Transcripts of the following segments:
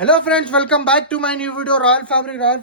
Hello friends, welcome back to my new video. Royal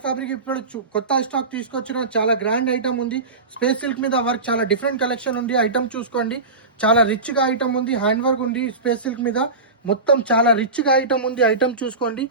fabric ఇప్పుడు కొత్త stock తీసుకొచ్చిన చాలా గ్రాండ్ ఐటమ్ ఉంది. స్పేస్ సిల్క్ మీద వర్క్ చాలా డిఫరెంట్ కలెక్షన్ ఉంది. ఐటమ్ చూసుకోండి, చాలా రిచ్ గా ఐటమ్ ఉంది. హ్యాండ్ వర్క్ ఉంది. స్పేస్ సిల్క్ మీద మొత్తం చాలా రిచ్ గా ఐటమ్ ఉంది. ఐటమ్ చూసుకోండి,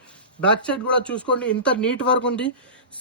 బ్యాక్ సైడ్ కూడా చూసుకోండి, ఇంత నీట్ వర్క్ ఉంది.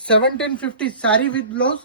1750 sari with blouse,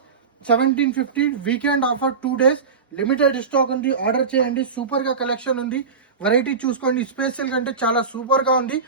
1750 weekend offer 2 days limited stock ఉంది. ఆర్డర్ చేయండి. సూపర్ గా కలెక్షన్ ఉంది. వెరైటీ చూసుకోండి. స్పేస్ సిల్క్ అంటే చాలా సూపర్ గా ఉంది.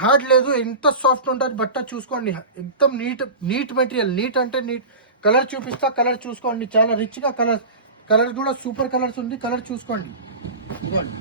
హార్డ్ లేదు, ఎంత సాఫ్ట్ ఉంటుంది బట్ట చూసుకోండి. एकदम నీట్ మెటీరియల్. నీట్ అంటే నీట్. కలర్ చూపిస్తా, కలర్ చూసుకోండి. చాలా రిచ్ గా కలర్ కూడా సూపర్ కలర్స్ ఉంది. కలర్ చూసుకోండి, ఇదిగోండి,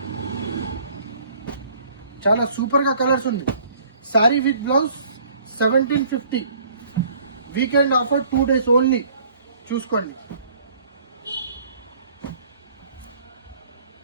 చాలా సూపర్ గా కలర్స్ ఉంది. Sari with blouse 1750 weekend offer 2 days only. చూసుకోండి,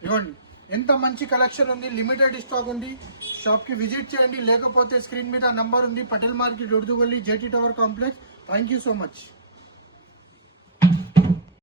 ఇదిగోండి, ఎంత మంచి కలెక్షన్ ఉంది. లిమిటెడ్ స్టాక్ ఉంది. షాప్ కి విజిట్ చేయండి, లేకపోతే స్క్రీన్ మీద నంబర్ ఉంది. Patel market, Urdugalli, JT tower complex. Thank you so much.